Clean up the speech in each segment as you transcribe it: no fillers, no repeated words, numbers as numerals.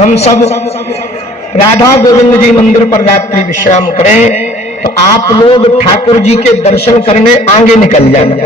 हम सब राधा गोविंद जी मंदिर पर रात्रि विश्राम करें तो आप लोग ठाकुर जी के दर्शन करने आगे निकल जाना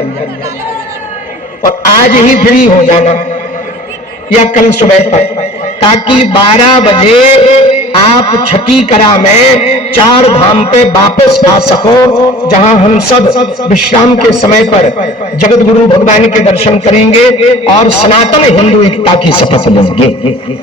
और आज ही फ्री हो जाना या कल सुबह तक, ताकि 12 बजे आप छठी करा में 4 धाम पे वापस आ सको, जहां हम सब विश्राम के समय पर जगत गुरु भगवान के दर्शन करेंगे और सनातन हिंदू एकता की शपथ लेंगे।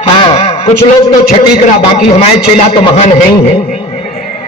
हाँ, कुछ लोग तो छठी करा, बाकी हमारे चेला तो महान है ही है,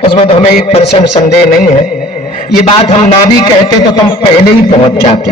उसमें तो हमें 1% संदेह नहीं है। ये बात हम ना भी कहते तो तुम पहले ही पहुंच जाते,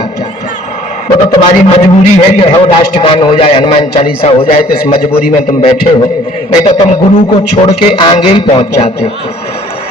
वो तो तुम्हारी मजबूरी है कि हो राष्ट्रगान हो जाए, हनुमान चालीसा हो जाए, तो इस मजबूरी में तुम बैठे हो, नहीं तो तुम गुरु को छोड़ के आगे ही पहुंच जाते।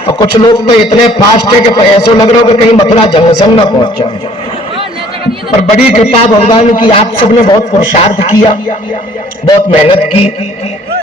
और कुछ लोग तो इतने फास्ट है कि ऐसा लग रहा हो कि कहीं मथुरा जंक्शन ना पहुंच जाए। पर बड़ी कृपा भगवान की, आप सबने बहुत पुरुषार्थ किया, बहुत मेहनत की,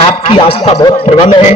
आपकी आस्था बहुत प्रबल है।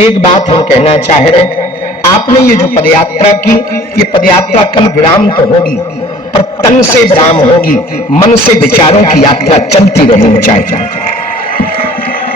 एक बात हम कहना चाह रहे, आपने ये जो पदयात्रा की, ये पदयात्रा कल विराम तो होगी, पर तन से विराम होगी, मन से विचारों की यात्रा चलती रहनी चाहिए।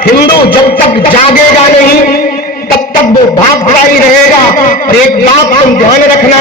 हिंदू जब तक जागेगा नहीं तब तक वो भागता ही रहेगा। और एक बात तुम ध्यान रखना,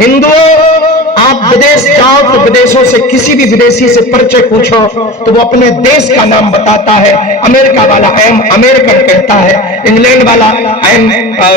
हिंदुओं, आप विदेश जाओ तो विदेशों से किसी भी विदेशी से परिचय पूछो तो वो अपने देश का नाम बताता है। अमेरिका वाला आई एम अमेरिकन कहता है, इंग्लैंड वाला आई एम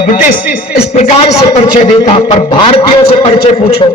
ब्रिटिश, इस प्रकार से परिचय देता। पर भारतीयों से परिचय पूछो,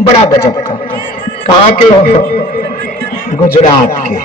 बड़ा गजब का, कहां के हो? गुजरात के,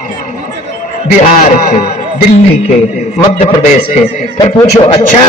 बिहार के, दिल्ली के, मध्य प्रदेश के। फिर पूछो अच्छा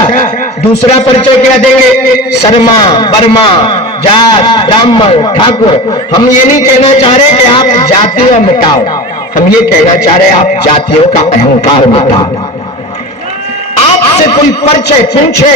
दूसरा परिचय क्या देंगे? शर्मा, वर्मा, जाट, ब्राह्मण, ठाकुर। हम ये नहीं कहना चाह रहे कि आप जातियां मिटाओ, हम ये कहना चाह रहे आप जातियों का अहंकार मिटाओ। आपसे कोई परिचय पूछे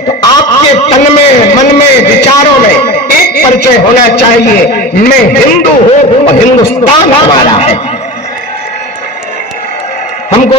तो आपके तन में, मन में, विचारों में एक परिचय होना चाहिए, मैं हिंदू हूं और हिंदुस्तान हमारा है। हमको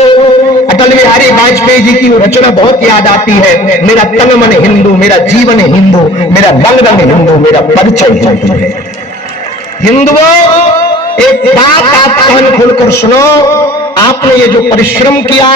अटल बिहारी वाजपेयी जी की रचना बहुत याद आती है, मेरा तन मन हिंदू, मेरा जीवन हिंदू, मेरा रंग रंग हिंदू, मेरा परिचय हिंदू है। हिंदुओं, एक बात आप कान खोलकर सुनो, आपने ये जो परिश्रम किया,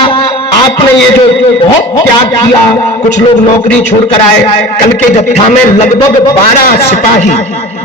आपने ये जो बहुत त्याग किया, कुछ लोग नौकरी छोड़कर आए, कल के जत्था में लगभग 12 सिपाही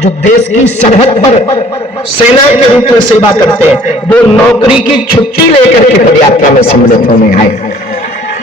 जो देश की सरहद पर सेना के रूप में सेवा करते हैं, वो नौकरी की छुट्टी लेकर के पदयात्रा में सम्मिलित होने आए।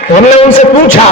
तो हमने उनसे पूछा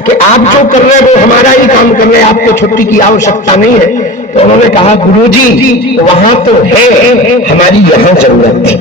कि आप जो कर रहे हैं वो हमारा ही काम कर रहे हैं, आपको छुट्टी की आवश्यकता नहीं है। तो उन्होंने कहा गुरुजी वहां तो है, हमारी यहां जरूरत थी,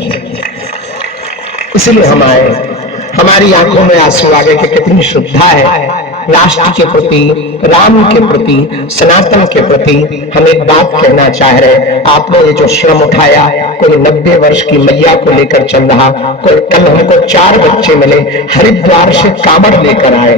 इसलिए हम आए। हमारी आंखों में आंसू आ गए कि कितनी श्रद्धा है राष्ट्र के प्रति, राम के प्रति, सनातन के प्रति। हम एक बात कहना चाह रहे, आपने ये जो श्रम उठाया, कोई 90 वर्ष की मैया को लेकर चल रहा, कोई कल हमको 4 बच्चे मिले हरिद्वार से कांवड़ लेकर आए,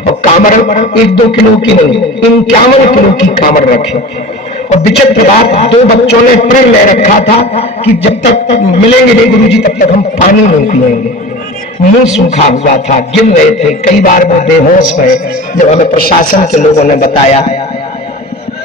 और कांवड़ 1-2 किलो की नहीं, 51 किलो की कांवड़ रखे। और विचित्र बात, 2 बच्चों ने प्रण ले रखा था कि जब तक मिलेंगे नहीं गुरुजी तब तक हम पानी नहीं पिएंगे। मुंह सूखा हुआ था, गिर रहे थे, कई बार वो बेहोश हुए। जब हमें प्रशासन के लोगों ने बताया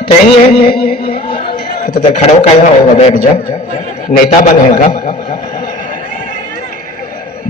कहीं है तो खड़ो का होगा, बैठ जा, नेता बनेगा,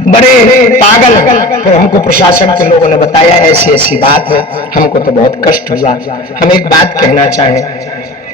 बड़े पागल। तो हमको प्रशासन के लोगों ने बताया ऐसी ऐसी बात है, हमको तो बहुत कष्ट हुआ। हम एक बात कहना चाहें,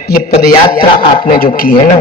ये पदयात्रा आपने जो की है ना,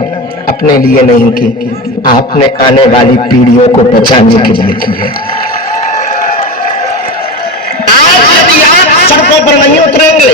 अपने लिए नहीं की, आपने आने वाली पीढ़ियों को बचाने के लिए की है। आज यदि आप सड़कों पर नहीं उतरेंगे,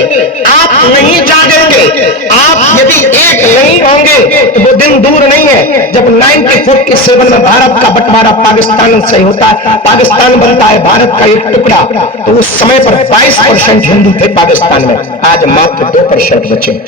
आप नहीं जागेंगे, आप यदि एक नहीं होंगे तो वो दिन दूर नहीं है जब 1947 में भारत का बंटवारा पाकिस्तान से होता है, पाकिस्तान बनता है भारत का एक टुकड़ा, तो उस समय पर 22% हिंदू थे पाकिस्तान में, आज मात्र 2% बचे।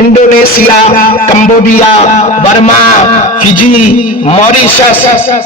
Indonesia, Cambodia, Burma, Fiji, Mauritius,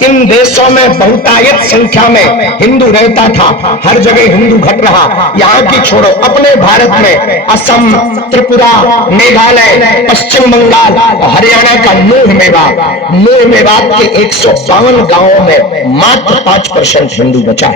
इन देशों में बहुतायत संख्या में हिंदू रहता था, हर जगह हिंदू घट रहा। यहाँ की छोड़ो, अपने भारत में असम, त्रिपुरा, मेघालय, पश्चिम बंगाल, हरियाणा का नूह मेवात के 152 गांवों में मात्र 5% हिंदू बचा।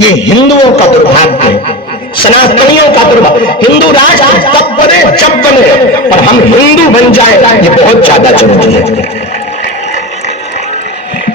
ये हिंदुओं का दुर्भाग्य है। सनातनियों का दुर्भाग्य। हिंदू राष्ट्र तब बने जब बने, पर हम हिंदू बन जाए ये बहुत ज्यादा जरूरी है।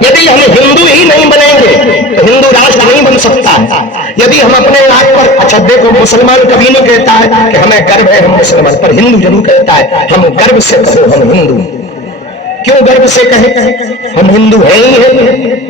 यदि हम हिंदू ही नहीं बनेंगे तो हिंदू राष्ट्र नहीं बन सकता है। यदि हम अपने आप पर, अच्छा देखो, मुसलमान कभी नहीं कहता है कि हमें गर्व है हम मुसलमान, पर हिंदू जरूर कहता है हम गर्व से कहो हम हिंदू। क्यों गर्व से कहें? हम हिंदू हैं ही हैं।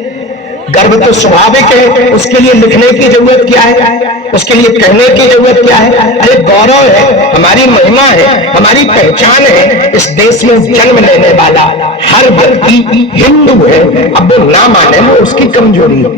गर्व तो स्वाभाविक है, उसके लिए लिखने की जरूरत क्या है, उसके लिए कहने की जरूरत क्या है? अरे गौरव है, हमारी महिमा है, हमारी पहचान है। इस देश में जन्म लेने वाला हर व्यक्ति हिंदू है। अब वो ना माने वो उसकी कमजोरी है।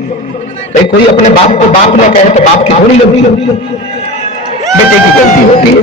भाई कोई अपने बाप को बाप ना कहे तो बाप की थोड़ी गलती होती है, बेटे की गलती होती है।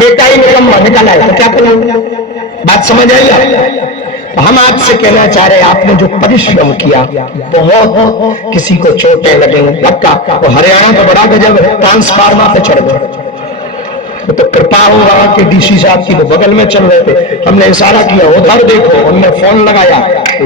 बेटा ही निकम्मा निकला है तो क्या करोगे? बात समझ आई? हम आपसे कहना चाह रहे हैं, आपने जो परिश्रम किया, बहुत किसी को चोटें लगेंगी। लगता तो हरियाणा का बड़ा गजब है, ट्रांसफार्मर पे चढ़ गए। तो कृपा होगा कि डीसी साहब की वो बगल में चल रहे थे, हमने इशारा किया उधर देखो, हमने फोन लगाया,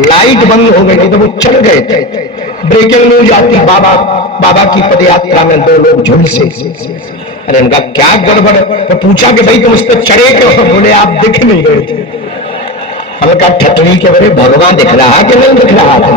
लाइट बंद हो गई तो वो चढ़ गए थे। ब्रेकिंग न्यूज आती, बाबा की पदयात्रा में 2 लोग झुलसे। अरे उनका क्या गड़बड़? तो पूछा कि भाई तुम उस पर चढ़े क्यों? बोले आप दिख नहीं रहे थे। हमने कहा ठटरी के बड़े भगवान दिख रहा कि नहीं दिख रहा था?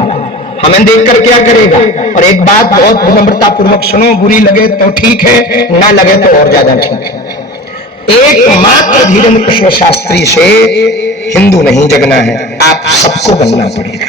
हमें देखकर क्या करेगा? और एक बात बहुत विनम्रता पूर्वक सुनो, बुरी लगे तो ठीक है, ना लगे तो और ज्यादा ठीक है। एकमात्र धीरेन्द्र कृष्ण शास्त्री से हिंदू नहीं जगना है, आप सबको बनना पड़ेगा।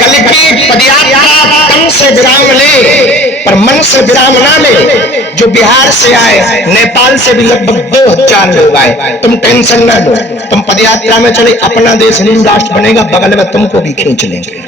कल की पदयात्रा तन से विराम ले पर मन से विराम ना ले। जो बिहार से आए, नेपाल से भी लगभग 2000 लोग आए। तुम टेंशन ना लो, तुम पदयात्रा में चले, अपना देश हिंदू राष्ट्र बनेगा, बगल में तुमको भी खींच लेंगे।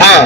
हाँ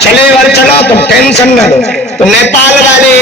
चले और चलो, तुम टेंशन ना लो। तो नेपाल वाले,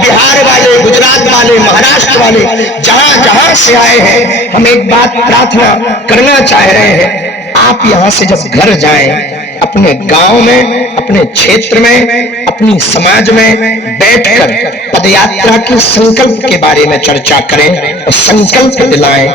बिहार वाले, गुजरात वाले, महाराष्ट्र वाले, जहां जहां से आए हैं, हम एक बात प्रार्थना करना चाह रहे हैं, आप यहां से जब घर जाएं, अपने गांव में, अपने क्षेत्र में, अपनी समाज में बैठकर पदयात्रा की संकल्प के बारे में चर्चा करें और संकल्प दिलाएं।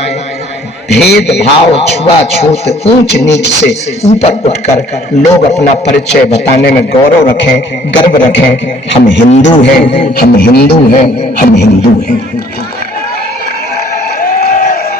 भेदभाव, छुआछूत, ऊंच नीच से ऊपर उठकर लोग अपना परिचय बताने में गौरव रखें, गर्व रखें। हम हिंदू हैं, हम हिंदू हैं, हम हिंदू हैं।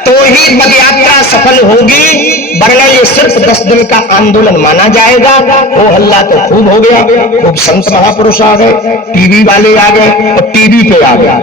तो ही पदयात्रा सफल होगी, वरना ये सिर्फ 10 दिन का आंदोलन माना जाएगा। वो हल्ला तो खूब हो गया, खूब संत महापुरुष आ गए, टीवी वाले आ गए और टीवी पे आ गए,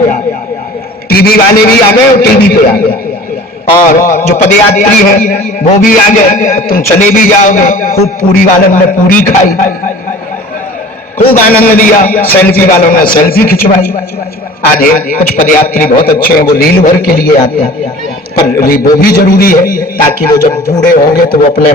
टीवी वाले भी आ गए और टीवी पे आ गए, और जो पदयात्री है वो भी आ गए। तुम चले भी जाओगे, खूब पूरी वालों ने पूरी खाई, खूब आनंद लिया, सेल्फी वालों ने सेल्फी खिंचवाई। आधे कुछ पदयात्री बहुत अच्छे हैं, वो लील भर के लिए आते हैं, पर वो भी जरूरी है ताकि वो जब बूढ़े होंगे तो वो अपने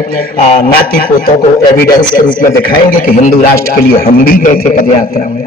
नाती पोतों को एविडेंस के रूप में दिखाएंगे कि हिंदू राष्ट्र के लिए हम भी गए थे पदयात्रा में।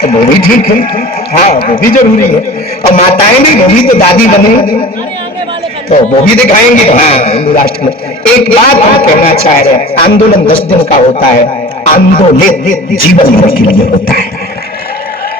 तो वो भी ठीक है, हाँ वो भी जरूरी है। और माताएं भी, वो भी तो दादी बनेंगी तो वो भी दिखाएंगे हाँ हिंदू राष्ट्र में। एक बात हम कहना चाह रहे हैं, आंदोलन 10 दिन का होता है, आंदोलित जीवन भर के लिए होता है।